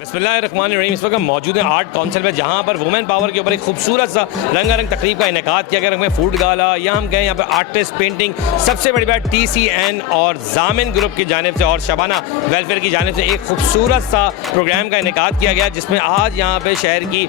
बिस्मिल्लाहिर्रहमानिर्रहीम। इस वक्त हम मौजूद हैं आर्ट काउंसिल में, जहाँ पर वुमेन पावर के ऊपर एक खूबसूरत सा रंगारंग तकरीब का इनेकाद किया गया। रंग फूड गाला या हम कहें यहाँ पर आर्टिस्ट पेंटिंग, सबसे बड़ी बात TCN और जामिन ग्रुप की जानिब से और शबाना वेलफेयर की जानिब से एक खूबसूरत सा प्रोग्राम का इनेकाद किया गया, जिसमें आज यहाँ पर शहर की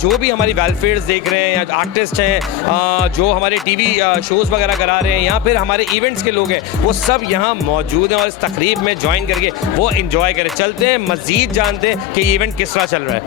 जो भी हमारी वेलफेयर्स देख रहे हैं या आर्टिस्ट हैं, जो हमारे TV शोज़ वगैरह करा रहे हैं, यहाँ पर हमारे इवेंट्स के लोग हैं, वो सब यहाँ मौजूद हैं और इस तकरीब में ज्वाइन करके वो इंजॉय करें। चलते हैं मज़ीद जानते हैं कि ये इवेंट किस तरह चल रहा है।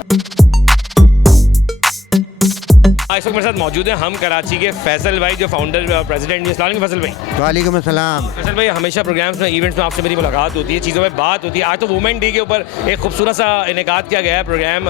इस वक्त मेरे साथ मौजूद हैं हम कराची के फैसल भाई, जो फाउंडर प्रेसिडेंट हैं। अस्सलाम वालेकुम फैसल भाई। वालेकुम अस्सलाम। फैसल भाई, हमेशा प्रोग्राम्स में, इवेंट्स में आपसे मेरी मुलाकात होती है, चीज़ों में बात होती है। आज तो वुमेन डे के ऊपर एक खूबसूरत सा इनेकाद किया गया है प्रोग्राम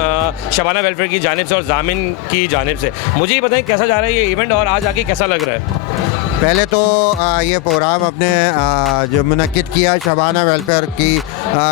शबाना वेलफेयर की जानिब से और जामिन की जानिब से। मुझे ये बताएं कैसा जा रहा है ये इवेंट और आज आके कैसा लग रहा है? पहले तो ये प्रोग्राम अपने जो मुनक्किद किया शबाना वेलफेयर की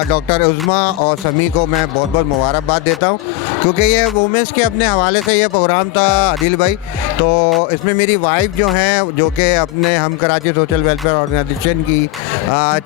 डॉक्टर उज़मा और समी को मैं बहुत बहुत मुबारकबाद देता हूँ, क्योंकि ये वुमेंस के अपने हवाले से ये प्रोग्राम था आदिल भाई। तो इसमें मेरी वाइफ जो हैं, जो कि अपने हम कराची सोशल वेलफेयर ऑर्गेनाइजेशन की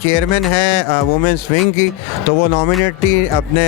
चेयरमैन है वुमेंस विंग की, तो वो नॉमिनेट थी अपने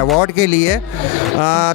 अवार्ड के लिए।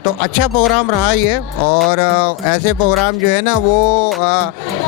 तो अच्छा प्रोग्राम रहा ये, और ऐसे प्रोग्राम जो है ना वो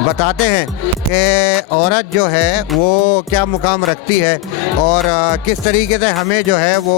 बताते हैं कि औरत जो है वो क्या मुकाम रखती है और किस तरीके से हमें जो है वो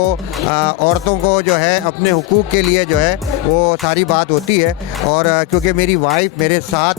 औरतों को जो है अपने हुकूक के लिए जो है वो सारी बात होती है। और क्योंकि मेरी वाइफ मेरे साथ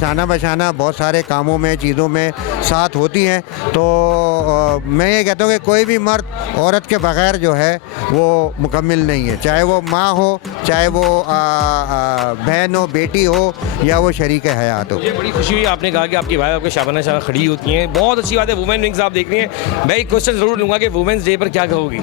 शाना बशाना बहुत सारे कामों में, चीज़ों में साथ होती हैं, तो मैं ये कहता हूँ कि कोई भी मर्द औरत के बग़ैर जो है वो मुकम्मिल नहीं है, चाहे वो माँ हो, चाहे वो बहन हो, बेटी हो, या वो शरीक हयात हो। मुझे बड़ी खुशी हुई आपने कहा कि आपकी भाई आपके शाबाना शाह खड़ी होती हैं, बहुत अच्छी बात है। वुमेन विंग्स आप देख रही हैं। मैं एक क्वेश्चन ज़रूर लूँगा कि वुमेंस डे पर क्या कहोगी?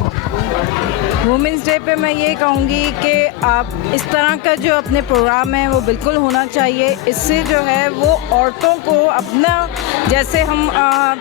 वुमेंस डे पे मैं ये कहूँगी कि आप इस तरह का जो अपने प्रोग्राम है वो बिल्कुल होना चाहिए। इससे जो है वो औरतों को अपना, जैसे हम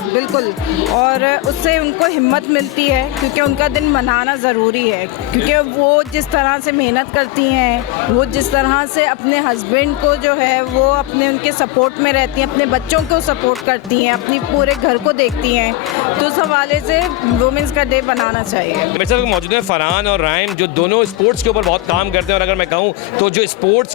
बिल्कुल, और उससे उनको हिम्मत मिलती है, क्योंकि उनका दिन मनाना ज़रूरी है। क्योंकि वो जिस तरह से मेहनत करती हैं, वो जिस तरह से अपने हस्बैंड को जो है वो अपने उनके सपोर्ट में रहती हैं, अपने बच्चों को सपोर्ट करती हैं, अपनी पूरे घर को देखती हैं, तो उस हवाले से वुमेंस का डे बनाना चाहिए। मेरे साथ मौजूद है फरहान और राइम, जो दोनों स्पोर्ट्स के ऊपर बहुत काम करते हैं। और अगर मैं कहूँ तो जो स्पोर्ट्स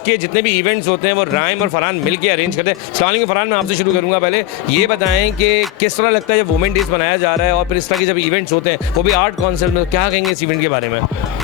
के जितने भी इवेंट्स होते हैं वो राइम और फरहान मिलकर अरेंज करते हैं। अस्सलाम वालेकुम फरहान, मैं आपसे शुरू करूँगा। पहले ये बताएं कि किस तरह लगता है जब वुमेन डेज मनाया जा रहा है और फिर इस तरह के जब इवेंट्स होते हैं वो भी आर्ट काउंसिल में, तो क्या कहेंगे इस इवेंट के बारे में?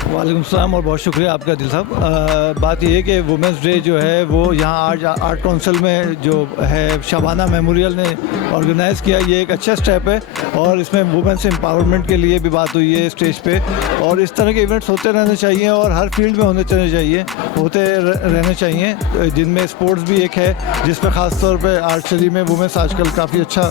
वालेकुम सलाम और बहुत शुक्रिया आपका दिल साहब। बात यह है कि वुमेंस डे जो है वो यहाँ आज आर्ट काउंसिल में जो है शबाना मेमोरियल ने ऑर्गेनाइज़ किया, ये एक अच्छा स्टेप है और इसमें वुमेंस एम्पावरमेंट के लिए भी बात हुई है स्टेज पे। और इस तरह के इवेंट्स होते रहने चाहिए और हर फील्ड में होते रहने चाहिए, जिनमें स्पोर्ट्स भी एक है, जिस पर ख़ास तौर पे आर्चरी में वुमेंस आजकल काफ़ी अच्छा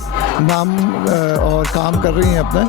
नाम और काम कर रही हैं अपने,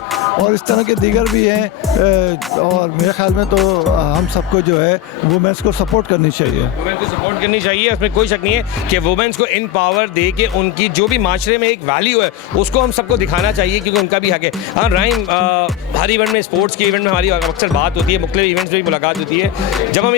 और इस तरह के दीगर भी हैं। और मेरे ख्याल में तो हम सबको जो है वुमेंस को सपोर्ट करनी चाहिए। वुमेंस को सपोर्ट करनी चाहिए, उसमें कोई शक नहीं है कि वुमेंस को इन पावर दे के उनकी जो भी माशरे में एक वैल्यू है उसको हम सबको दिखाना चाहिए, क्योंकि उनका भी हक है। हाँ राइम, हर इवेंट में, स्पोर्ट्स के इवेंट में हमारी अक्सर बात होती है, मुख्तलिफ इवेंट्स में भी मुलाकात होती है। जब हम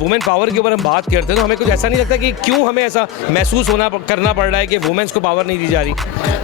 वुमेन पावर के ऊपर हम बात करते हैं तो हमें कुछ ऐसा नहीं लगता कि क्यों हमें ऐसा महसूस करना पड़ रहा है कि वुमेंस को पावर नहीं दी जा रही?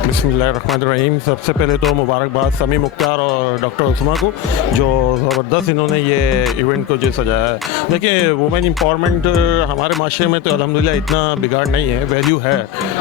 बिस्मिल्लाहिर्रहमानिर्रहीम। सबसे पहले तो मुबारकबाद समी मुख्तार और डॉक्टर उस्मा को, जो ज़बरदस्त इन्होंने ये इवेंट को जो सजाया है। देखिए, वुमेन एम्पावरमेंट हमारे माशरे में तो अल्हम्दुलिल्लाह इतना बिगाड़ नहीं है, वैल्यू है,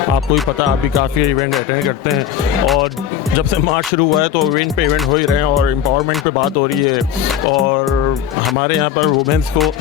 आपको भी पता, आप भी काफ़ी इवेंट अटेंड करते हैं। और जब से मार्च शुरू हुआ है तो इवेंट पे इवेंट हो ही रहे हैं और एम्पावरमेंट पे बात हो रही है। और हमारे यहाँ पर वुमेंस को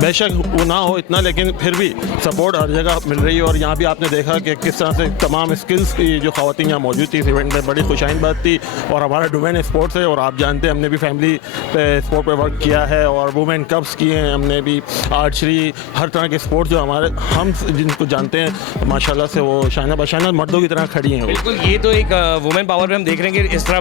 बेशक वो ना हो इतना, लेकिन फिर भी सपोर्ट हर जगह मिल रही है। और यहाँ भी आपने देखा कि किस तरह से तमाम स्किल्स की जो ख़वातीन यहाँ मौजूद थी इस इवेंट में, बड़ी खुशाइन बात थी। और हमारा डोमेन स्पोर्ट्स है और आप जानते हैं हमने भी फैमिली पे स्पोर्ट पे वर्क किया है और वुमेन कप्स किए हैं, हमने भी आर्चरी, हर तरह के स्पोर्ट्स जो हमारे हम जिनको जानते हैं माशाल्लाह से वो शाना बशाना मर्दों की तरह खड़ी हैं। बिल्कुल, ये तो एक वुमेन पावर में हम देख रहे हैं कि इस तरह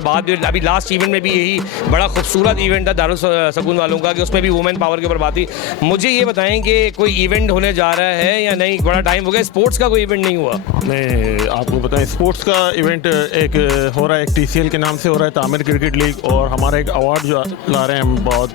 बात भी, अभी लास्ट इवेंट में भी यही बड़ा खूबसूरत इवेंट था दारुल सकून वालों का, कि उसमें भी वुमेन पावर के ऊपर बात थी। मुझे ये बताएं कि कोई इवेंट होने जा रहा है या नहीं? बड़ा टाइम हो गया, स्पोर्ट्स का कोई इवेंट नहीं हुआ। नहीं, आपको बताएं स्पोर्ट्स का इवेंट एक हो रहा है, एक TCL के नाम से हो रहा है, तामिर क्रिकेट लीग, और हमारा एक अवार्ड जो ला रहे हैं हम बहुत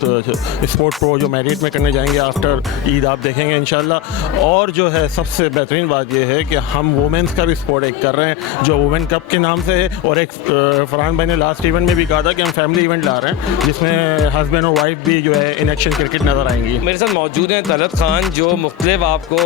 स्पोर्ट प्रो जो मैरिट में करने जाएंगे आफ्टर ईद, आप देखेंगे इंशाल्लाह। और जो है सबसे बेहतरीन बात यह है कि हम वुमेंस का भी स्पोर्ट एक कर रहे हैं जो वुमेन कप के नाम से है, और एक फरहान भाई ने लास्ट इवेंट में भी कहा था कि हम फैमिली इवेंट ला रहे हैं जिसमें हस्बैंड और वाइफ भी जो है इन एक्शन क्रिकेट नज़र आएंगी। मेरे साथ मौजूद हैं तलत खान, जो मुख्तलिफ आपको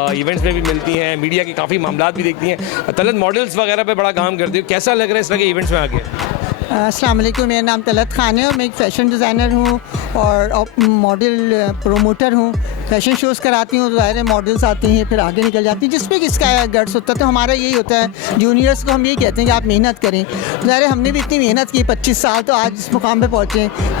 इवेंट्स में भी मिलती हैं, मीडिया के काफ़ी मामला भी देखती हैं। तलत मॉडल्स वगैरह पे बड़ा काम करती हो, कैसा लग रहा है इस तरह के इवेंट्स में आके? अस्सलाम वालेकुम, मेरा नाम तलत खान है और मैं एक फ़ैशन डिज़ाइनर हूँ और मॉडल प्रोमोटर हूँ। फ़ैशन शोज़ कराती हूँ तो ज़ाहिर है मॉडल्स आती हैं, फिर आगे निकल जाती हैं, जिसमें किसका गट्स होता है। तो हमारा यही होता है, जूनियर्स को हम यही कहते हैं कि आप मेहनत करें। ज़ाहिर है हमने भी इतनी मेहनत की 25 साल, तो आज इस मुकाम पे पहुँचे हैं।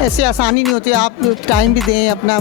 ऐसे आसानी नहीं होती, आप टाइम भी दें अपना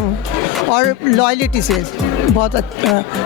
और लॉयल्टी से बहुत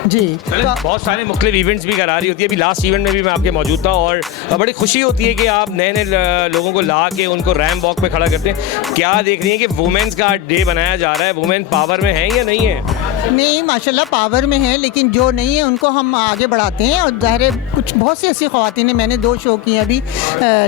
जी। बहुत सारे मुख्तलिफ इवेंट्स भी करा रही होती है। अभी लास्ट इवेंट में भी मैं आपके मौजूद था और बड़ी खुशी होती है कि आप नए नए लोगों को ला के उनको रैम वॉक पे खड़ा करते हैं। क्या देख रही हैं कि वुमेन्स का डे बनाया जा रहा है, वुमेन पावर में है या नहीं है? नहीं, माशाल्लाह पावर में है, लेकिन जो नहीं है उनको हम आगे बढ़ाते हैं। और ज़ाहिर है कुछ बहुत सी ऐसी ख़वातीन हैं, मैंने 2 शो किए हैं अभी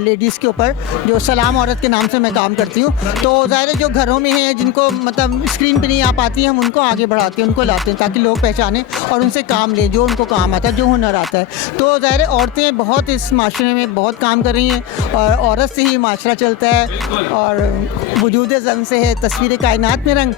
लेडीज़ के ऊपर, जो सलाम औरत के नाम से मैं काम करती हूँ। तो ज़ाहिर है जो घरों में हैं, जिनको मतलब स्क्रीन पे नहीं आ पाती हैं, हम उनको आगे बढ़ाते हैं, उनको लाते हैं ताकि लोग पहचानें और उनसे काम लें, जो उनको काम आता है, जो हुनर आता है। तो ज़ाहिर है औरतें बहुत इस माशरे में बहुत काम कर रही हैं और औरत से ही माशरा चलता है और वजूद ज़न से है तस्वीर कायनात में रंग।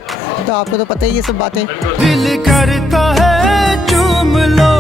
तो आपको तो पता ही ये सब बातें। दिल करता है चूम लो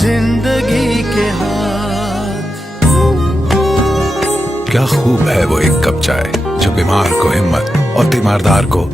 जिंदगी के हाथ। क्या खूब है वो एक कप चाय जो बीमार को हिम्मत और तीमारदार को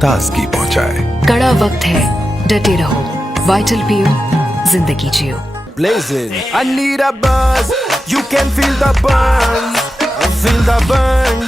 ताजगी पहुंचाए। कड़ा वक्त है, डटे रहो, वाइटल पियो, जिंदगी जियो। Blazing, I need a buzz. You can feel the burn, feel the burn.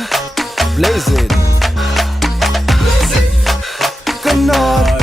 Blazing, कन्नौर,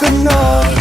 कन्नौर,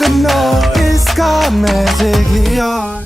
कन्नौर इसका मैजिक ही यार।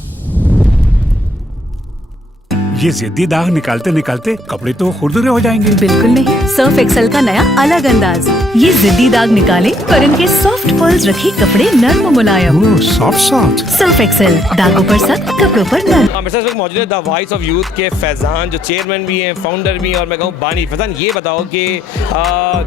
ये जिद्दी दाग निकालते निकालते कपड़े तो खुरदुरे हो जाएंगे। बिल्कुल नहीं, सर्फ एक्सेल का नया अलग अंदाज। ये जिद्दी दाग निकाले पर इनके सॉफ्ट पर्ल्स रखे कपड़े नर्म और मुलायम। सॉफ्ट सर्फ एक्सेल, दागों पर सख्त, कपड़ों पर नर्म। मेरे साथ मौजूद है द वॉइस ऑफ यूथ के फैज़ान, जो चेयरमैन भी हैं, फाउंडर भी हैं और मैं कहूँ बानी। फैज़ान, ये बताओ कि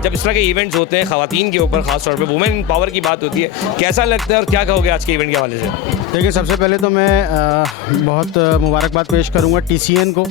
जब इस तरह के इवेंट्स होते हैं ख़वातीन के ऊपर, ख़ास तौर पर वुमेन पावर की बात होती है, कैसा लगता है और क्या कहोगे आज के इवेंट के हवाले से? देखिए, सबसे पहले तो मैं बहुत मुबारकबाद पेश करूंगा TCN को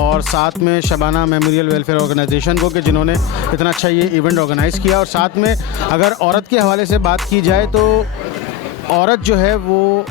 और साथ में शबाना मेमोरियल वेलफेयर ऑर्गेनाइजेशन को कि जिन्होंने इतना अच्छा ये इवेंट ऑर्गेनाइज़ किया। और साथ में अगर औरत के हवाले से बात की जाए तो औरत जो है वो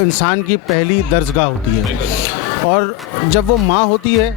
इंसान की पहली दर्जगाह होती है और जब वो माँ होती है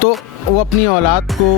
तो वो अपनी औलाद को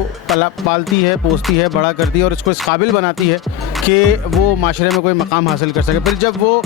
पालती है, पोसती है, बड़ा करती है और इसको इस काबिल बनाती है कि वो माशरे में कोई मकाम हासिल कर सके। फिर जब वो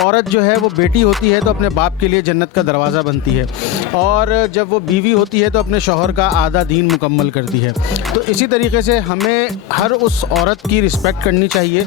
औरत जो है वो बेटी होती है तो अपने बाप के लिए जन्नत का दरवाज़ा बनती है और जब वो बीवी होती है तो अपने शौहर का आधा दीन मुकम्मल करती है। तो इसी तरीके से हमें हर उस औरत की रिस्पेक्ट करनी चाहिए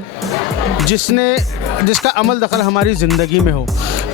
जिसका अमल दखल हमारी ज़िंदगी में हो।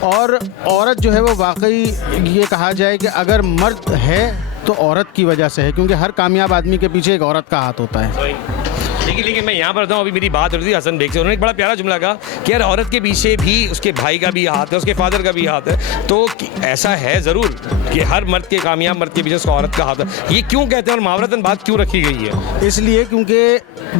और औरत जो है वो वाकई ये कहा जाए कि अगर मर्द है तो औरत की वजह से है, क्योंकि हर कामयाब आदमी के पीछे एक औरत का हाथ होता है। लेकिन मैं यहाँ पर था, अभी मेरी बात हो रही थी हसन बेग से, उन्होंने एक बड़ा प्यारा जुमला कहा कि यार औरत के पीछे भी उसके भाई का भी हाथ है, उसके फादर का भी हाथ है। तो ऐसा है ज़रूर कि हर मर्द के, कामयाब मर्द के पीछे उसका औरत का हाथ है। ये क्यों कहते हैं और मुहावरतन बात क्यों रखी गई है? इसलिए क्योंकि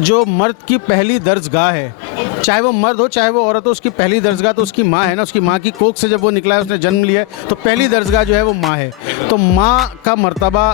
जो मर्द की पहली दर्जगाह है, चाहे वो मर्द हो चाहे वो औरत हो, उसकी पहली दर्जगाह तो उसकी माँ है ना। उसकी माँ की कोख से जब वो निकला है, उसने जन्म लिया है, तो पहली दर्जगाह जो है वो माँ है। तो माँ का मर्तबा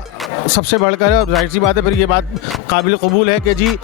सबसे बढ़कर है और जाहिर सी बात है फिर ये बात काबिल कबूल है कि जी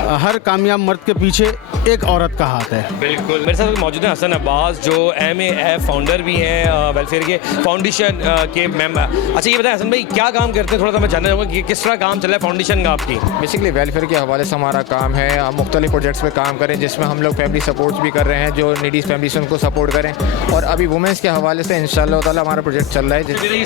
हर कामयाब मर्द के पीछे एक औरत का हाथ है। बिल्कुल। मेरे साथ मौजूद हैं हसन अब्बास, जो MAF फाउंडर भी हैं, वेलफेयर के फाउंडेशन के मेंबर। अच्छा, ये बताएं हसन भाई, क्या काम करते हैं? थोड़ा सा मैं जानना चाहूँगा कि किस तरह काम चल रहा है फाउंडेशन का आपकी? बेसिकली वेलफेयर के हवाले से हमारा काम है, हम मुख्तलिफ प्रोजेक्ट्स पे काम करें जिसमें हम लोग फैमिली सपोर्ट भी कर रहे हैं, जो नीडीज़ फैमिलीज उनको सपोर्ट करें। और अभी वुमेंस के हवाले से इंशाअल्लाह ताला हमारा प्रोजेक्ट चल रहा है। मेरा ये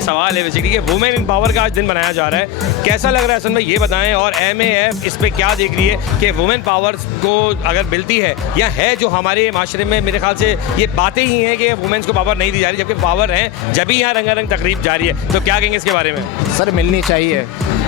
सवाल है बेसिकली कि वुमेन इन पावर का आज दिन बनाया जा रहा है, कैसा लग रहा है हसन भाई, ये बताएं। और MAF इस पर क्या देख रही है कि वुमेन पावर को अगर मिलती है या है जो हमारे माशरे में, मेरे ख्याल से ये बातें ही हैं कि वुमेन्स को पावर नहीं दी जा रही, जबकि पावर है जब भी यहाँ रंगारंग तकरीब जारी है। तो क्या कहेंगे इसके बारे में? सर मिलनी चाहिए,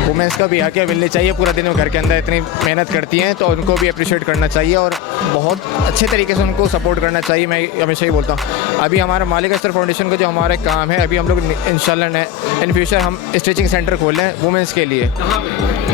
वुमेंस का भी हक है, मिलनी चाहिए। पूरा दिन वो घर के अंदर इतनी मेहनत करती हैं तो उनको भी अप्रिशिएट करना चाहिए और बहुत अच्छे तरीके से उनको सपोर्ट करना चाहिए। मैं हमेशा ही बोलता हूँ, अभी हमारा मालिक अस्तर फाउंडेशन का जो हमारा काम है, अभी हम लोग इंशाल्लाह इन फ्यूचर हम स्टिचिंग सेंटर खोल रहे हैं वुमेंस के लिए।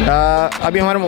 अभी हमारे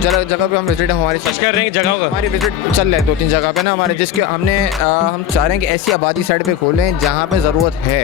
जगह पे हम विजिट हमारी कर रहे हैं, जगहों का हमारी विजिट चल रहे हैं 2-3 जगह पे ना हमारे, जिसके हमने हम चाह रहे हैं कि ऐसी आबादी साइड पे खोलें जहाँ पे ज़रूरत है।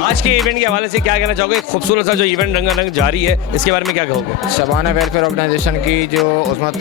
आज के इवेंट के हवाले से क्या कहना चाहोगे? खूबसूरत सा जो इवेंट रंगारंग जारी है, इसके बारे में क्या कहोगे? शबाना वेलफेयर ऑर्गेनाइजेशन की जो उस्मत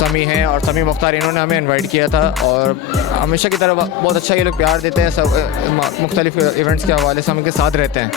समी हैं और समी मुख्तार, इन्होंने हमें इन्वाइट किया था और हमेशा की तरह बहुत अच्छा ये लोग प्यार देते हैं। सब मुख्तलिफ इवेंट्स के हवाले से हम इनके साथ रहते हैं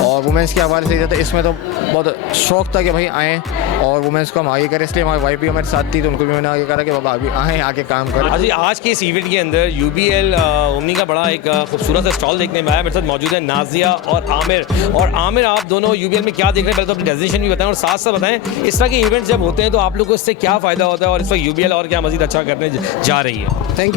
और वुमेंस के हवाले से रहते हैं। इसमें तो बहुत शौक़ था कि भाई आएँ और वुमेंस को हम आगे करें, इसलिए हमारी वाइफ भी हमारे साथ थी तो उनको भी मैंने आगे करा कि बाबा अभी आएँ, आके काम करें। अजी आज के इस इवेंट के अंदर UBL ओमनी का बड़ा एक खूबसूरत सा स्टॉल देखने में आया। मेरे साथ मौजूद है नाजिया और आमिर। और आमिर, आप दोनों UBL में क्या देख रहे हैं, पहले तो अपनी डेजिग्नेशन भी बताएं और साथ साथ बताएं इस तरह के इवेंट्स जब होते हैं तो आप लोग को इससे क्या फ़ायदा होता है और इस वक्त UBL और क्या मज़ीद अच्छा करने जा रही है? Thank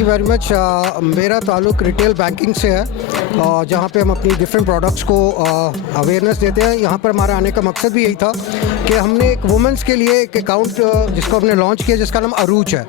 you very much. मेरा ताल्लुक रिटेल बैंकिंग से है, जहाँ पे हम अपनी डिफरेंट प्रोडक्ट्स को अवेयरनेस देते हैं। यहाँ पर हमारा आने का मकसद भी यही था कि हमने एक वुमेंस के लिए एक अकाउंट जिसको हमने लॉन्च किया, जिसका नाम अरूज है।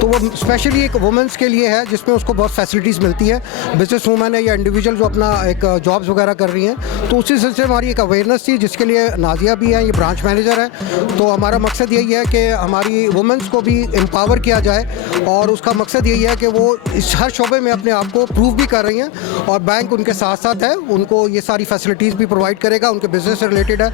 तो वो स्पेशली एक वुमेंस के लिए है जिसमें उसको बहुत फैसिलिटीज़ मिलती है, बिजनेस वूमेन है या इंडिविजुअल जो अपना एक जॉब्स वगैरह कर रही हैं। तो उसी सिलसिले में हमारी एक अवेयरनेस थी, जिसके लिए नाजिया भी है, ये ब्रांच मैनेजर है। तो हमारा मकसद यही है कि हमारी वुमेंस को भी एम्पावर किया जाए और उसका मकसद यही है कि वो इस हर शोबे में अपने आप को प्रूव भी कर रही हैं और बैंक उनके साथ साथ है, उनको ये सारी फैसिलिटीज़ भी प्रोवाइड करेगा, उनके बिजनेस से रिलेटेड है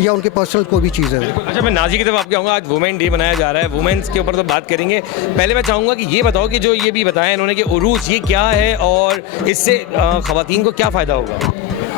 या उनके पर्सनल कोई भी चीज़ है। अच्छा, मैं नाजी की तरफ आपके आऊँगा। आज वुमेन डे मनाया जा रहा है, वुमेन्स के ऊपर तो बात करेंगे। पहले मैं चाहूँगा कि ये बताओ कि जो ये भी बताया इन्होंने कि उरूज ये क्या है और इससे ख़वातीन को क्या फ़ायदा होगा?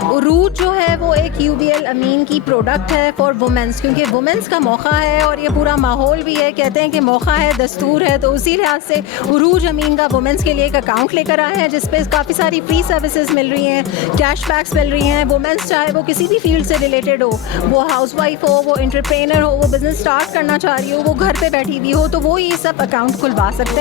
उरूज जो है वो एक UBL अमीन की प्रोडक्ट है फॉर वुमेंस, क्योंकि वुमेंस का मौका है और ये पूरा माहौल भी है, कहते हैं कि मौका है दस्तूर है, तो उसी लिहाज से उरूज अमीन का वुमेंस के लिए एक अकाउंट लेकर आए हैं जिस पे काफ़ी सारी फ्री सर्विसेज मिल रही हैं, कैशबैक्स मिल रही हैं। वुमेंस चाहे वो किसी भी फील्ड से रिलेटेड हो, वो हाउसवाइफ हो, वो एंटरप्रेनर हो, वो बिज़नेस स्टार्ट करना चाह रही हो, वो घर पर बैठी हुई हो, तो वो ये सब अकाउंट खुलवा सकते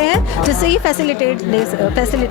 हैं जिससे ये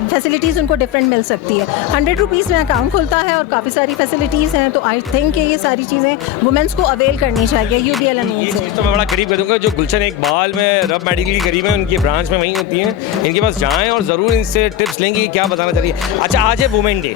फैसिलिटीज़ उनको डिफरेंट मिल सकती है। 100 रुपीज़ में अकाउंट खुलता है और काफ़ी सारी फैसिलिटीज़ हैं। तो आई थिंक ये सारी चीज़ें वुमेंस को अवेल करनी चाहिए UBL अमीन से। तो मैं बड़ा करीब कर दूँगा, जो गुलशन इकबाल में रब मेडिकल के करीब है, उनकी ब्रांच में वहीं होती हैं, इनके पास जाएँ और ज़रूर इनसे टिप्स लेंगे क्या बताना चाहिए। अच्छा, आज है वुमेन डे,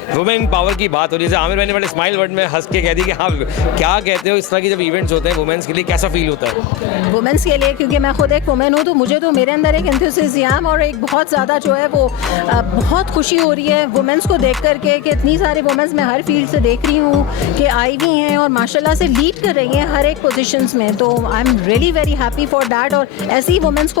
वुमेन पावर की बात हो रही है। आमिर मैंने बड़े स्माइल वर्ड में हंस के कह दी कि हाँ, क्या कहते हो इस तरह के जब इवेंट्स होते हैं वुमेन्स के लिए कैसा फील होता है? वुमेन्स के लिए, क्योंकि मैं खुद एक वुमेन हूँ, तो मुझे तो मेरे अंदर एक एंथुसियाज्म और एक बहुत ज़्यादा जो है वो बहुत खुशी हो रही है वुमेन्स को देख करके कि इतनी सारी वुमेन्स मैं हर फील्ड से देख रही हूँ कि आई भी हैं और माशाल्लाह से लीड कर रही हैं हर एक पोजीशंस में। तो I am really very happy for that और ऐसी ही वुमेन्स को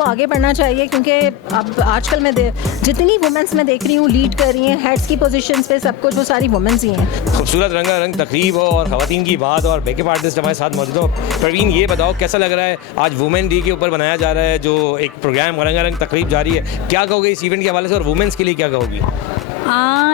आगे बढ़ना चाहिए, क्योंकि अब आजकल मैं जितनी वुमेन्स मैं देख रही हूँ लीड कर रही हैं हेड्स की पोजीशंस पे, सब कुछ वो सारी वुमेन्स ही हैं। खूबसूरत रंगारंग तकरीब हो और ख़वातीन की बात और बैकअप आर्टिस्ट हमारे साथ मौजूद हो। प्रवीण, ये बताओ कैसा लग रहा है आज वुमेन डे के ऊपर बनाया जा रहा है जो एक प्रोग्राम रंगारंग तकरीब जारी है, क्या कहोगे इस इवेंट के हवाले से और वुमेन्स के लिए क्या कहोगी?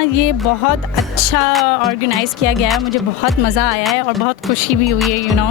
ये बहुत अच्छा ऑर्गेनाइज़ किया गया है, मुझे बहुत मज़ा आया है और बहुत खुशी भी हुई है, यू नो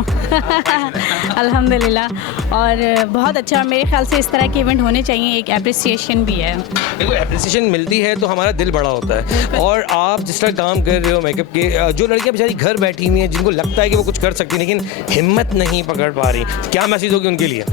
अल्हम्दुलिल्लाह। और बहुत अच्छा, मेरे ख्याल से इस तरह के इवेंट होने चाहिए, एक एप्रिसिएशन भी है। देखो, एप्रिसिएशन मिलती है तो हमारा दिल बड़ा होता है। और आप जिस तरह काम कर रहे हो मेकअप के, जो लड़कियां बेचारी घर बैठी हुई हैं जिनको लगता है कि वो कुछ कर सकती लेकिन हिम्मत नहीं पकड़ पा रही, क्या मैसेज होगी उनके लिए?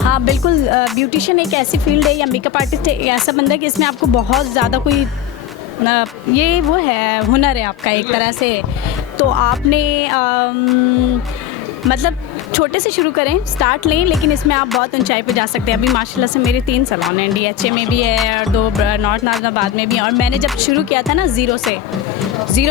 हाँ बिल्कुल, ब्यूटिशियन एक ऐसी फील्ड है या मेकअप आर्टिस्ट एक ऐसा बंदा है कि इसमें आपको बहुत ज़्यादा कोई ये वो है हुनर है आपका एक तरह से। तो आपने मतलब छोटे से शुरू करें, स्टार्ट लें, लेकिन इसमें आप बहुत ऊंचाई पे जा सकते हैं। अभी माशाल्लाह से मेरे 3 सैलून हैं, DHA में भी है और 2 नॉर्थ नाज़िमाबाद में भी है। और मैंने जब शुरू किया था ना ज़ीरो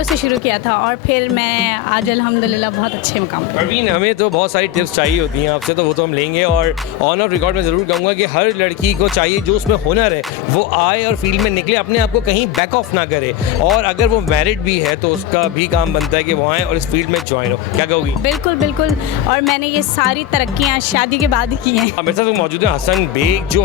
से शुरू किया था और फिर मैं आज अल्हम्दुलिल्लाह बहुत अच्छे मुकाम पर। परवीन, हमें तो बहुत सारी टिप्स चाहिए होती हैं आपसे, तो वो तो हम लेंगे और ऑन ऑफ रिकॉर्ड में ज़रूर कहूँगा कि हर लड़की को चाहिए जो उसमें हुनर है वो आए और फील्ड में निकले, अपने आप को कहीं बैक ऑफ ना करे। और अगर वो मैरिड भी है तो उसका भी काम बनता है कि वो आए और इस फील्ड में ज्वाइन हो। क्या कहोगी? बिल्कुल बिल्कुल, और मैंने ये सारी तरक्कियाँ शादी के बाद ही की हैं। मेरे साथ मौजूद है हसन बेग, जो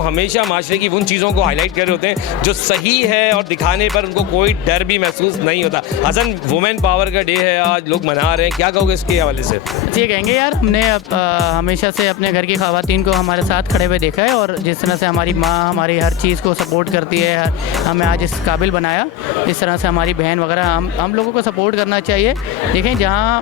हमेशा माशरे की उन चीज़ों को हाईलाइट कर रहे होते हैं जो सही है और दिखाने पर उनको कोई डर भी महसूस नहीं होता। हसन, वुमेन पावर का डे है आज, लोग मना रहे हैं, क्या कहोगे इसके हवाले से? ये कहेंगे यार, हमने हमेशा से अपने घर की ख़वातीन को हमारे साथ खड़े हुए देखा है और जिस तरह से हमारी माँ हमारी हर चीज़ को सपोर्ट करती है, हमें आज इस काबिल बनाया, इस तरह से हमारी बहन वगैरह हम लोगों को सपोर्ट करना चाहिए। देखें, जहाँ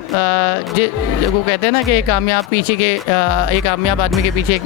वो कहते हैं ना कि एक कामयाब आदमी के पीछे एक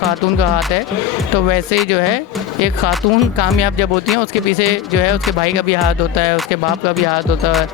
खातून का हाथ है, तो वैसे ही जो है एक खातून कामयाब जब होती हैं उसके पीछे जो है उसके भाई का भी हाथ होता है, उसके बाप का भी हाथ होता है,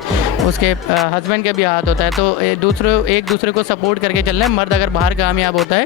उसके हस्बैंड का भी हाथ होता है। तो एक दूसरे को सपोर्ट करके चलना है। मर्द अगर बाहर कामयाब होता है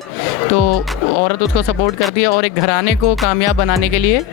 तो औरत उसको सपोर्ट करती है और एक घराने को कामयाब बनाने के लिए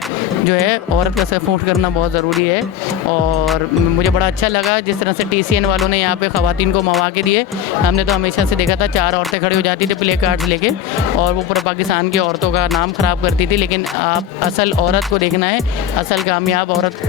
जो है औरत का सपोर्ट करना बहुत ज़रूरी है। और मुझे बड़ा अच्छा लगा जिस तरह से TCN वालों ने यहाँ पे ख़वातीन को मौक़े दिए। हमने तो हमेशा से देखा था 4 औरतें खड़ी हो जाती थी प्ले कार्ड्स लेके और वो पूरे पाकिस्तान की औरतों का नाम ख़राब करती थी, लेकिन आप असल औरत को देखना है, असल कामयाब औरत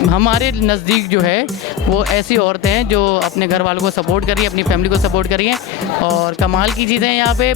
हमारे नज़दीक जो है वो ऐसी औरतें हैं जो अपने घर वालों को सपोर्ट कर रही हैं, अपनी फैमिली को सपोर्ट कर रही हैं। और कमाल की चीज़ें यहाँ पे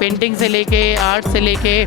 पेंटिंग से लेके आर्ट से लेके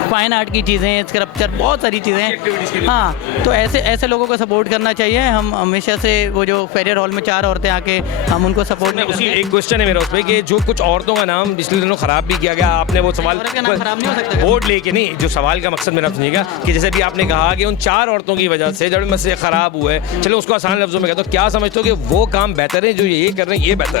फाइन आर्ट की चीज़ें, स्कल्पचर, बहुत सारी चीज़ें। हाँ, तो ऐसे लोगों को सपोर्ट करना चाहिए। हम हमेशा से वो जो फेरियर हॉल में 4 औरतें आके हम उनको सपोर्ट नहीं उसी एक क्वेश्चन है मेरा उस पर कि जो कुछ औरतों का नाम पिछले दिनों ख़राब भी किया गया, आपने वो सवाल ख़राब नहीं हो सकता वोट लेके नहीं, जो सवाल का मकसद मेरा सुनिएगा कि जैसे भी आपने कहा कि उन 4 औरतों की वजह से जब मसले ख़राब हुए, चलो उसको आसान लफ्ज़ों में कहते हो, क्या समझते हो कि वो काम बेहतर है जो ये कर रहे हैं, ये बेहतर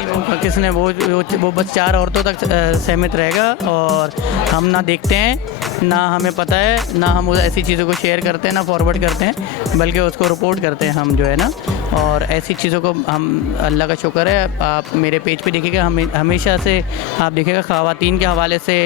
है? किसने वो बस 4 औरतों तक सीमित रहेगा और हम ना देखते हैं, ना हमें पता है, ना हम ऐसी चीज़ों को शेयर करते हैं, ना फॉरवर्ड करते हैं, बल्कि उसको रिपोर्ट करते हैं हम जो है ना। और ऐसी चीज़ों को हम, अल्लाह का शुक्र है, आप मेरे पेज पे देखिएगा, हमेशा से आप देखिएगा ख़वातीन के हवाले से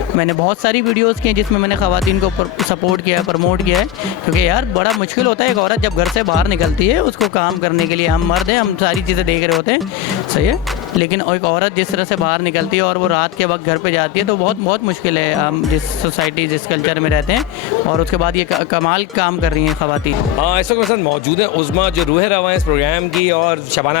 मैंने बहुत सारी वीडियोस की हैं जिसमें मैंने ख़वातीन को सपोर्ट किया है, प्रमोट किया है। क्योंकि यार बड़ा मुश्किल होता है एक औरत जब घर से बाहर निकलती है उसको काम करने के लिए। हम मर्द हैं, हम सारी चीज़ें देख रहे होते हैं, सही है, लेकिन एक औरत जिस तरह से बाहर निकलती है और वो रात के वक्त घर पे जाती है तो बहुत बहुत मुश्किल है। हम जिस सोसाइटी जिस कल्चर में रहते हैं और उसके बाद ये कमाल काम कर रही हैं ख़वातीन। हाँ, इस वक्त मेरे साथ मौजूद है उज़्मा जो रूह रवा है इस प्रोग्राम की, और शबाना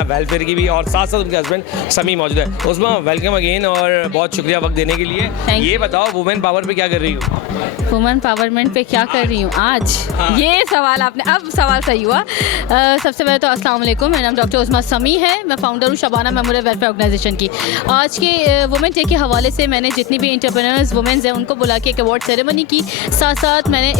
वेलफेयर की भी, और साथ साथ उनके हस्बैंड समी मौजूद है। उज़्मा, वेलकम अगेन और बहुत शुक्रिया वक्त देने के लिए। ये बताओ, वुमेन पावर पे क्या कर रही हो? वुमेन पावरमेंट पे क्या कर रही हूँ आज? ये सवाल आपने, अब सवाल सही हुआ। सबसे पहले तो अस्सलाम वालेकुम, मेरा नाम डॉक्टर उज़्मा समी है, मैं फाउंडर हूँ शबाना मेमोरियल वेलफेयर ऑर्गेनाइजेशन की। आज के वुमेन डे के हवाले से मैंने जितनी भी इंटरप्रेन्योर्स वुमेन्स हैं उनको बुला के एक अवार्ड सेरेमनी की, साथ साथ मैंने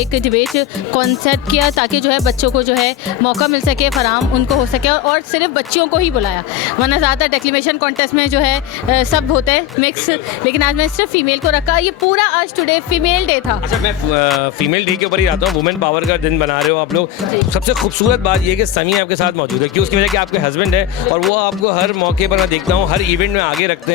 एक डिबेट कॉन्सेप्ट किया ताकि जो है बच्चों को जो है मौका मिल सके, फराम उनको हो सके, और सिर्फ बच्चियों को ही बुलाया, वरना ज़्यादा डेक्लेमेशन कॉन्टेस्ट में जो है सब होते हैं मिक्स, लेकिन आज मैं सिर्फ फीमेल को रखा। ये पूरा आज टुडे फीमेल डे था। अच्छा, मैं फीमेल डे के ऊपर ही आता हूँ। वुमेन पावर का दिन बना रहे हो आप लोग। सबसे खूबसूरत बात ये कि समी आपके साथ मौजूद है, क्यों? उसकी वजह कि आपके हस्बैंड है और वो आपको हर मौके पर मैं देखता हूँ, हर इवेंट में आगे रखते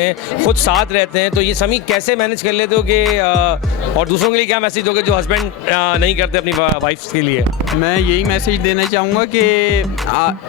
हैं, खुद साथ रहते हैं। तो ये समी कैसे मैनेज कर लेते हो कि और दूसरों के लिए क्या मैसेज दोगे जो हस्बैंड नहीं करते अपनी वाइफ्स के लिए? मैं यही मैसेज देना चाहूँगा कि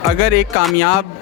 अगर एक कामयाब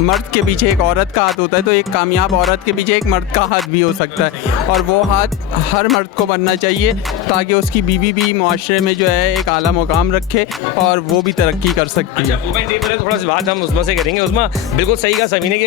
मर्द के पीछे एक औरत का हाथ होता है तो एक कामयाब औरत के पीछे एक मर्द का हाथ भी हो सकता है, और वो हाथ हर मर्द को बनना चाहिए ताकि उसकी बीवी भी मुआशरे में जो है एक आला मुकाम रखे और वो भी तरक्की कर सकती है। वुमेन डे पर थोड़ा सा बात हम उज़्मा से करेंगे। उज़्मा, बिल्कुल सही कहा समी ने कि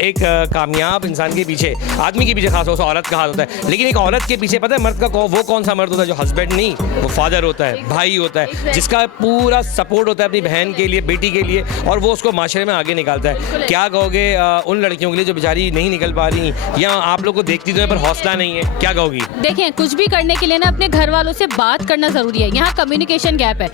एक कामयाब इंसान के पीछे, आदमी के पीछे खास तौर से औरत का हाथ होता है, लेकिन एक औरत के पीछे पता है मर्द का वो कौन सा मर्द होता है? जो हस्बैंड नहीं, वो फादर होता है, भाई होता है, जिसका पूरा सपोर्ट होता है अपनी बहन के लिए, बेटी के लिए, और वो उसको माशरे में आगे निकालता है। क्या कहोगे उन लड़कियों के लिए जो बेचारी नहीं निकल पा रही, या आप लोग को देखती तो है पर हौसला नहीं है, क्या कहोगी? देखें, कुछ भी करने के लिए ना अपने घर वालों से बात करना ज़रूरी है। यहाँ कम्युनिकेशन गैप है,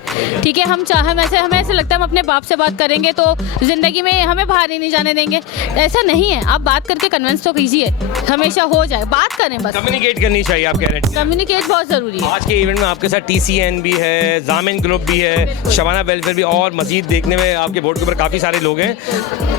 ठीक है। हमें ऐसे लगता है हम अपने बाप से बात करेंगे तो ज़िंदगी में हमें बाहर ही नहीं जाने देंगे, ऐसा नहीं है। आप बात करके कन्विंस तो कीजिए, हमेशा हो जाए, बात करें, बस कम्युनिकेट करनी चाहिए। आप कह रहे हैं कम्युनिकेट बहुत ज़रूरी है। आज के इवेंट में आपके साथ TCN भी है, जामिन ग्रुप भी है, शबाना वेलफेयर भी, और मजीद देखने में आपके बोर्ड के ऊपर काफ़ी सारे लोग हैं।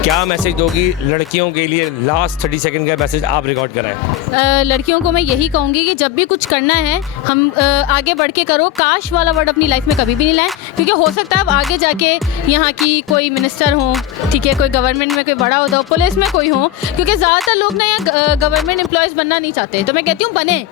क्या मैसेज दोगी लड़कियों के लिए? लास्ट 30 सेकंड का मैसेज आप रिकॉर्ड कराएं। लड़कियों को मैं यही कहूँगी कि जब भी कुछ करना है हम आगे बढ़ के करो। काश वाला वर्ड अपनी लाइफ में कभी भी नहीं लाएं, क्योंकि हो सकता है अब आगे जाके यहाँ की कोई मिनिस्टर हो, ठीक है, कोई गवर्नमेंट में कोई बड़ा होता हो, पुलिस में कोई हो, क्योंकि ज़्यादातर लोग ना यहाँ गवर्नमेंट एम्प्लॉयज़ बनना नहीं चाहते। तो मैं कहती हूँ बने,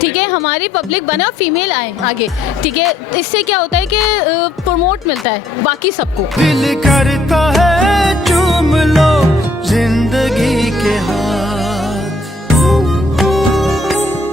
ठीक है, हमारी पब्लिक बने और फीमेल आए आगे, ठीक है। इससे क्या होता है कि प्रमोट मिलता है बाकी सबको। दिल करता है चूम लो जिंदगी के हाथ।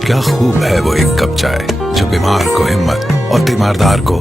क्या खूब है वो एक कप चाय जो बीमार को हिम्मत और तीमारदार को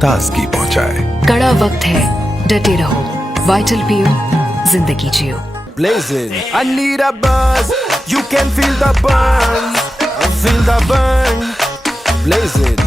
ताजगी पहुंचाए। कड़ा वक्त है, डटे रहो। वाइटल पीओ, जिंदगी जियो। Blazing. I need a buzz. You can feel the burn. Feel the burn. Blazing.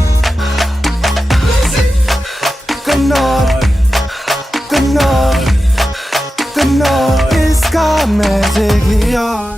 Knorr इसका मैजिक यार।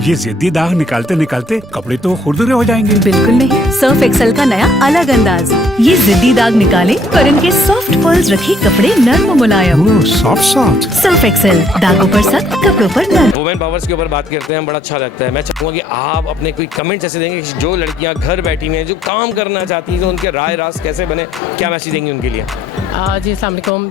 ये जिद्दी दाग निकालते निकालते कपड़े तो खुरदुरे हो जाएंगे। बिल्कुल नहीं, सर्फ एक्सेल का नया अलग अंदाज। ये जिद्दी दाग निकाले पर इनके सॉफ्ट पर्ल्स रखे कपड़े नर्म मुलायम। सॉफ्ट सर्फ एक्सेल, दागों पर सख्त, कपड़ों पर नर्म। वुमेन पावर्स के ऊपर बात करते हैं, बड़ा अच्छा लगता है। मैं चाहूँगा कि आप अपने कोई कमेंट्स ऐसे देंगे कि जो लड़कियाँ घर बैठी हुई हैं, जो काम करना चाहती हैं, तो उनके राय रास कैसे बने, क्या मैसेज देंगे उनके लिए? जी अस्सलाम वालेकुम।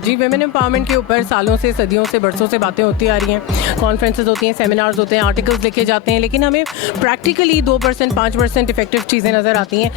जी वेमेन एम्पावरमेंट के ऊपर सालों से, सदियों से, बरसों से बातें होती आ रही हैं, कॉन्फ्रेंसेस होती हैं, सेमिनार्स होते हैं, आर्टिकल्स लिखे जाते हैं, लेकिन हमें प्रैक्टिकली 2%, 5% इफेक्टिव चीज़ें नज़र आती हैं।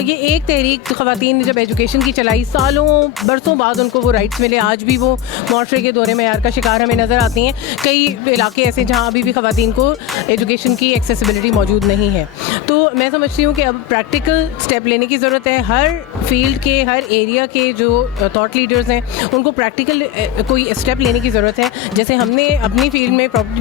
ये एक तहरीक ख़वातीन ने जब एजुकेशन की चलाई, सालों बरसों बाद उनको वो राइट्स मिले, आज भी वो मुआशरे के दौरे मेयार का शिकार हमें नज़र आती हैं। कई इलाके ऐसे जहाँ अभी भी ख़वातीन को एजुकेशन की एक्सेसिबिलिटी मौजूद नहीं है। तो मैं समझती हूँ कि अब प्रैक्टिकल स्टेप लेने की ज़रूरत है। हर फील्ड के, हर एरिया के जो थॉट लीडर्स हैं, उनको प्रैक्टिकल कोई स्टेप लेने की ज़रूरत है। जैसे हमने अपनी फील्ड में, प्रॉपर्टी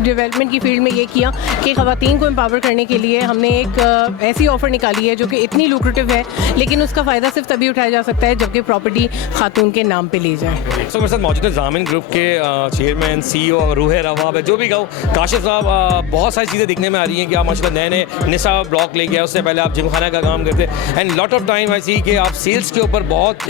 डेवलपमेंट की फील्ड में ये किया कि ख़वातीन को एम्पावर करने के लिए हमने एक ऐसी ऑफ़र निकाली है जो कि इतनी लुक्रेटिव है, लेकिन उसका फ़ायदा सिर्फ तभी उठाया जा सकता है जबकि प्रॉपर्टी खातून के नाम पे ली जाए। तो मेरे साथ मौजूद है जामिन ग्रुप के चेयरमैन, CEO रूहे रवाब है, जो भी कहूँ। काशिफ साहब, बहुत सारी चीज़ें दिखने में आ रही हैं कि आप माशाल्लाह नए नए निसा ब्लॉक ले गए, उससे पहले आप जिमखाना का काम करते एंड लॉट ऑफ टाइम ऐसी कि आप सेल्स के ऊपर बहुत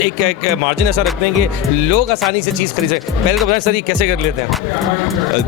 एक मार्जिन ऐसा रखते हैं कि लोग आसानी से चीज़ खरीद सकें। पहले तो बताएं सर, ये कैसे कर लेते हैं?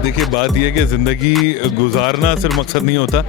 देखिए, बात यह है कि ज़िंदगी गुजारना सिर्फ मकसद नहीं होता।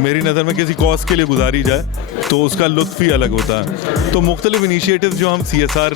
मेरी नज़र में किसी कॉज के लिए गुजारी जाए तो उसका लुत्फ़ ही अलग होता है। तो मुख्तलिफ इनिशिएटिव जो हम CSR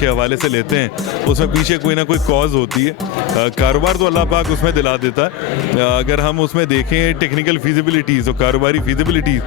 के हवाले से लेते हैं, उसमें पीछे कोई ना कोई कॉज होती है। कारोबार तो अल्लाह पाक उसमें दिला देता है। अगर हम उसमें देखें टेक्निकल फिजिबिलिटीज़ और कारोबारी फिजिबिलिटीज़,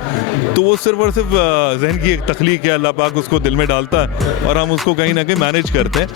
तो वो सिर्फ और सिर्फ जहन की एक तख्लीक है, अल्लाह पाक उसको दिल में डालता है और हम उसको कहीं ना कहीं मैनेज करते हैं।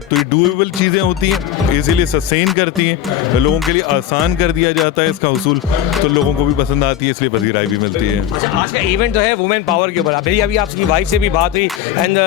तो ये डूएबल चीज़ें होती हैं, इसीलिए सस्टेन करती हैं, लोगों के लिए आसान कर दिया जाता है इसका हुसूल, तो लोगों को भी पसंद आती है, इसलिए पसीराई भी मिलती है। अच्छा, आज का इवेंट जो है वुमेन पावर के ऊपर, अभी आपकी वाइफ से भी बात हुई एंड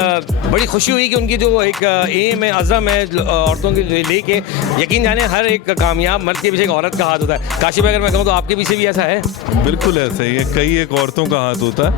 बड़ी खुशी हुई कि उनकी जो एक एम है, अज़म है औरतों के लेके, यकीन जाने हर एक कामयाब मर्द के पीछे एक औरत का हाथ होता है। काशिफ, अगर मैं कहूँ तो आपके पीछे भी ऐसा है? बिल्कुल ऐसा ही है, कई एक औरतों का हाथ होता है।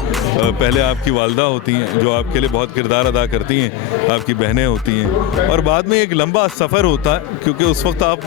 पहले आपकी वालदा होती हैं जो आपके लिए बहुत किरदार अदा करती हैं, आपकी बहनें होती हैं, और बाद में एक लंबा सफ़र होता है, क्योंकि उस वक्त आप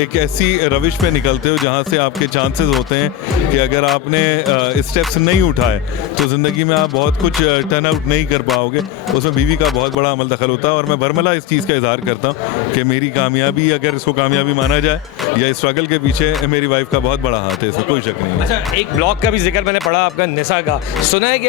एक ऐसी रविश पे निकलते हो जहाँ से आपके चांसेस होते हैं कि अगर आपने स्टेप्स नहीं उठाए तो ज़िंदगी में आप बहुत कुछ टर्न आउट नहीं कर पाओगे। उसमें बीवी का बहुत बड़ा अमल दखल होता है, और मैं बरमला इस चीज़ का इजहार करता हूँ कि मेरी कामयाबी, अगर इसको कामयाबी माना जाए, या स्ट्रगल के पीछे मेरी वाइफ का बहुत बड़ा हाथ है, इसमें कोई शक नहीं है। अच्छा, एक ब्लॉग का भी जिक्र मैंने पढ़ा आपका निसा का, सुना है कि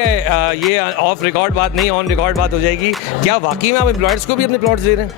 ये ऑफ रिकॉर्ड बात नहीं, ऑन रिकॉर्ड बात हो जाएगी। क्या वाकई में आप एम्प्लॉयर्स को भी अपने प्लॉट्स दे रहे हैं?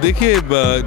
देखिए,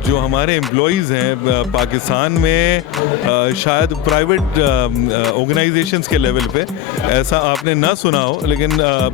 जो हमारे एम्प्लॉयज़ हैं पाकिस्तान में, शायद प्राइवेट ऑर्गेनाइजेशंस के लेवल पे ऐसा आपने ना सुना हो, लेकिन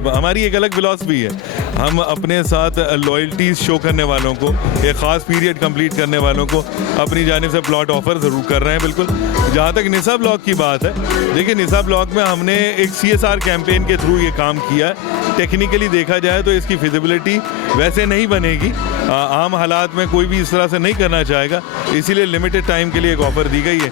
हमारी एक अलग फिलॉसफी है। हम अपने साथ लॉयल्टीज़ शो करने वालों को, एक ख़ास पीरियड कंप्लीट करने वालों को अपनी जानिब से प्लॉट ऑफ़र ज़रूर कर रहे हैं। बिल्कुल, जहाँ तक निसा ब्लॉक की बात है, देखिए निसा ब्लॉक में हमने एक CSR कैंपेन के थ्रू ये काम किया है। टेक्निकली देखा जाए तो इसकी फिजिबिलिटी वैसे नहीं बनेगी, आम हालात में कोई भी इस तरह से नहीं करना चाहेगा, इसीलिए लिमिटेड टाइम के लिए एक ऑफ़र दी गई है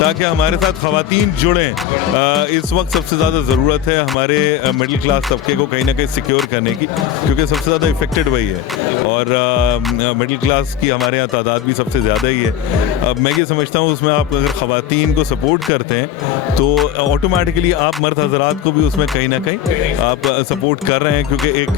ताकि हमारे साथ ख़वातीन जुड़ें। इस वक्त सबसे ज़्यादा ज़रूरत है हमारे मिडिल क्लास तबके को कहीं ना कहीं सिक्योर करने की, क्योंकि सबसे ज़्यादा इफेक्टेड वही है, और मिडिल क्लास की हमारे यहाँ तादाद भी सबसे ज़्यादा ही है। अब मैं ये समझता हूँ उसमें आप अगर ख़वातीन को सपोर्ट करते हैं तो ऑटोमेटिकली आप मर्द हज़रात को भी उसमें कहीं ना कहीं आप सपोर्ट कर रहे हैं, क्योंकि एक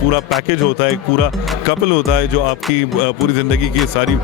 पूरा पैकेज होता है, एक पूरा कपल होता है जो आपकी पूरी ज़िंदगी की सारी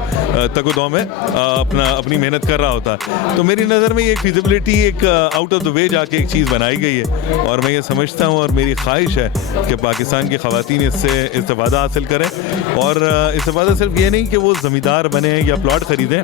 तकदों में अपनी मेहनत कर रहा होता है। तो मेरी नज़र में ये फिजिबिलिटी एक आउट ऑफ द वे जाके एक चीज़ बनाई गई है, और मैं ये समझता हूँ और मेरी ख्वाहिश है कि पाकिस्तान की ख़वातीन इससे इस्तेफ़ादा हासिल करें, और इस्तेफ़ादा सिर्फ ये नहीं कि वो ज़मींदार बने या प्लॉट ख़रीदें,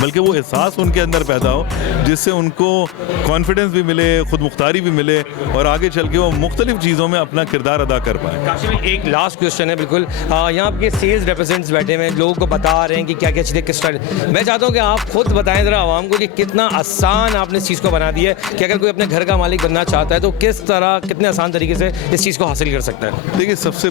बल्कि वो एहसास उनके अंदर पैदा हो जिससे उनको कॉन्फिडेंस भी मिले, ख़ुद मुख्तारी भी मिले, और आगे चल के वो मुख्तलिफ़ चीज़ों में अपना किरदार अदा कर पाएँ। काशी में एक लास्ट क्वेश्चन है बिल्कुल, यहाँ आपके सेल्स रिप्रेजेंटेटिव्स बैठे हुए हैं, लोगों को बता रहे हैं कि क्या क्या चीज़ें किस तरह। मैं चाहता हूँ कि आप खुद बताएं ज़रा आवाम को कि कितना आसान आपने इस चीज़ को बना दिया है कि अगर कोई अपने घर का मालिक बनना चाहता है तो किस तरह कितने आसान तरीके से इस चीज़ को हासिल कर सकता है। देखिए, सबसे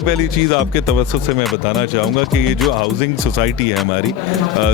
पहली चीज़ आपके तवज्जुह से मैं बताना चाहूँगा कि ये जो हाउसिंग सोसाइटी है हमारी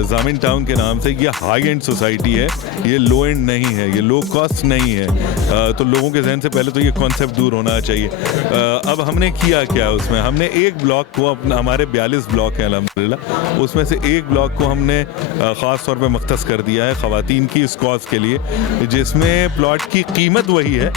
जामिन टाउन के नाम से, ये हाई एंड सोसाइटी है, ये लो एंड नहीं है, ये लो कॉस्ट नहीं है। तो लोगों के जहन से पहले तो ये कॉन्सेप्ट दूर होना चाहिए। अब हमने किया क्या उसमें, हमने एक ब्लॉक को अपना, हमारे 42 ब्लॉक हैं अल्हम्दुलिल्लाह, उसमें से एक ब्लॉक को हमने ख़ास तौर पे मख्तस कर दिया है ख़वातीन की इस कॉज के लिए, जिसमें प्लॉट की कीमत वही है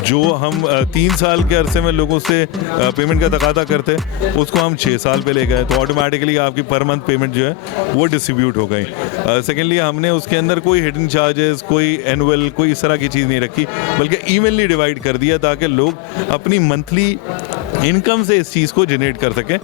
जो हम 3 साल के अरसे में लोगों से पेमेंट का तकादा करते, उसको हम 6 साल पे ले गए, तो ऑटोमेटिकली आपकी पर मंथ पेमेंट जो है वो डिस्ट्रीब्यूट हो गई। सेकेंडली, हमने उसके अंदर कोई हिडन चार्जेस, कोई एनुअल, कोई इस तरह की चीज़ नहीं रखी, बल्कि इवनली डिवाइड कर दिया ताकि लोग अपनी मंथली इनकम से इस चीज़ को जनरेट कर सकें।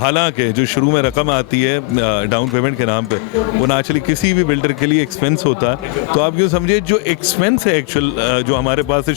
हालांकि जो शुरू में रकम आती है डाउन पेमेंट के नाम पे, वो नेचुरली किसी भी बिल्डर के लिए एक्सपेंस होता है, तो आप यूँ समझिए जो एक्सपेंस है एक्चुअल जो हमारे पास है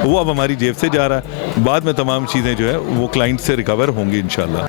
वो अब हमारी जेब से जा रहा है। बाद में तमाम चीज़ें जो है वो क्लाइंट से रिकवर होंगी इंशाल्लाह।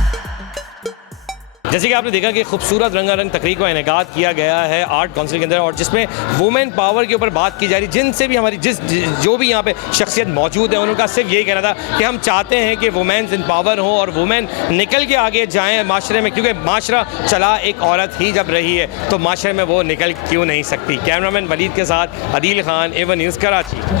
जैसे कि आपने देखा कि खूबसूरत रंगारंग तकरीब का इनेकाद किया गया है आर्ट काउंसिल के अंदर, और जिसमें वुमेन पावर के ऊपर बात की जा रही, जिनसे भी हमारी जो भी यहाँ पे शख्सियत मौजूद है उनका सिर्फ यही कहना था कि हम चाहते हैं कि वुमेन्स इन पावर हों और वुमेन निकल के आगे जाएँ माशरे में, क्योंकि माशरा चला एक औरत ही जब रही है तो माशरे में वो निकल क्यों नहीं सकती। कैमरामैन वलीद के साथ अदील खान, एवन न्यूज़, कराची।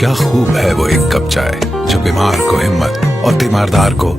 क्या खूब है वो एक कप चाय जो बीमार को हिम्मत और तीमारदार को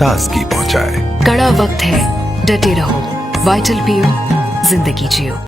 ताजगी पहुंचाए। कड़ा वक्त है, डटे रहो, वाइटल पियो, जिंदगी जियो।